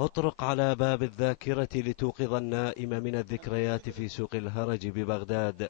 اطرق على باب الذاكرة لتوقظ النائم من الذكريات في سوق الهرج ببغداد،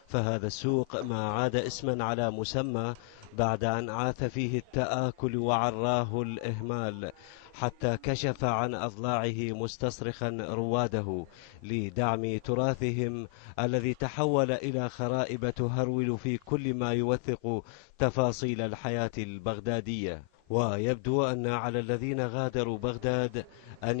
فهذا السوق ما عاد اسما على مسمى بعد أن عاث فيه التآكل وعراه الإهمال، حتى كشف عن أضلاعه مستصرخا رواده لدعم تراثهم الذي تحول إلى خرائب تهرول في كل ما يوثق تفاصيل الحياة البغدادية. ويبدو أن على الذين غادروا بغداد أن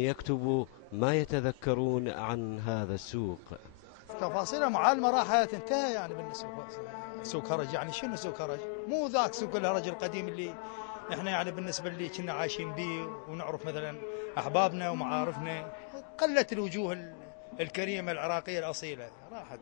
يكتبوا ما يتذكرون عن هذا السوق. تفاصيله مع المراحل تنتهي يعني بالنسبة سوق هرج. يعني شنو سوق هرج؟ مو ذاك سوق الهرج القديم اللي احنا يعني بالنسبة اللي كنا عايشين به ونعرف مثلا أحبابنا ومعارفنا. قلت الوجوه الكريمة العراقية الأصيلة، راحت.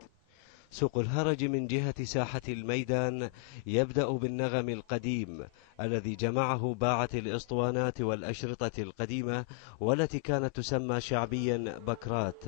سوق الهرج من جهة ساحة الميدان يبدأ بالنغم القديم الذي جمعه باعة الإسطوانات والأشرطة القديمة، والتي كانت تسمى شعبيا بكرات،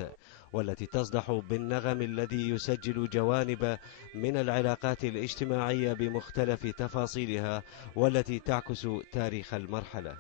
والتي تصدح بالنغم الذي يسجل جوانب من العلاقات الاجتماعية بمختلف تفاصيلها، والتي تعكس تاريخ المرحلة.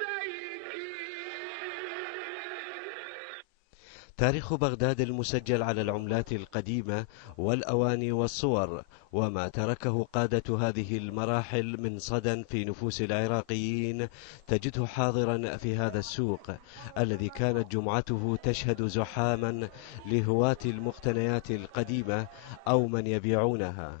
تاريخ بغداد المسجل على العملات القديمة والأواني والصور، وما تركه قادة هذه المراحل من صدى في نفوس العراقيين تجده حاضرا في هذا السوق الذي كانت جمعته تشهد زحاما لهواة المقتنيات القديمة أو من يبيعونها،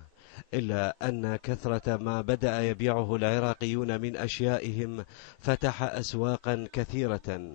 إلا أن كثرة ما بدأ يبيعه العراقيون من أشيائهم فتح أسواقا كثيرة،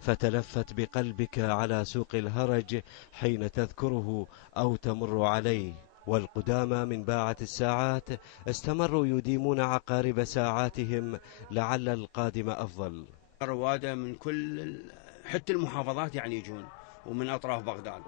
فتلفت بقلبك على سوق الهرج حين تذكره أو تمر عليه. والقدامى من باعة الساعات استمروا يديمون عقارب ساعاتهم لعل القادم أفضل. روادة من كل حتى المحافظات يعني يجون ومن أطراف بغداد،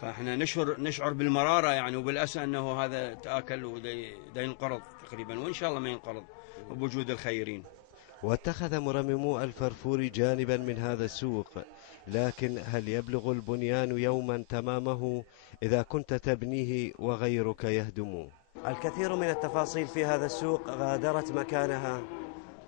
فاحنا نشعر بالمرارة يعني وبالأسى أنه هذا تآكل ودا ينقرض تقريبا، وإن شاء الله ما ينقرض بوجود الخيرين. واتخذ مرممو الفرفور جانبا من هذا السوق، لكن هل يبلغ البنيان يوما تمامه إذا كنت تبنيه وغيرك يهدم؟ الكثير من التفاصيل في هذا السوق غادرت مكانها،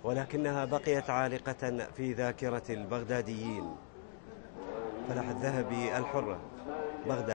ولكنها بقيت عالقة في ذاكرة البغداديين. فلاح الذهبي، الحرة، بغداد.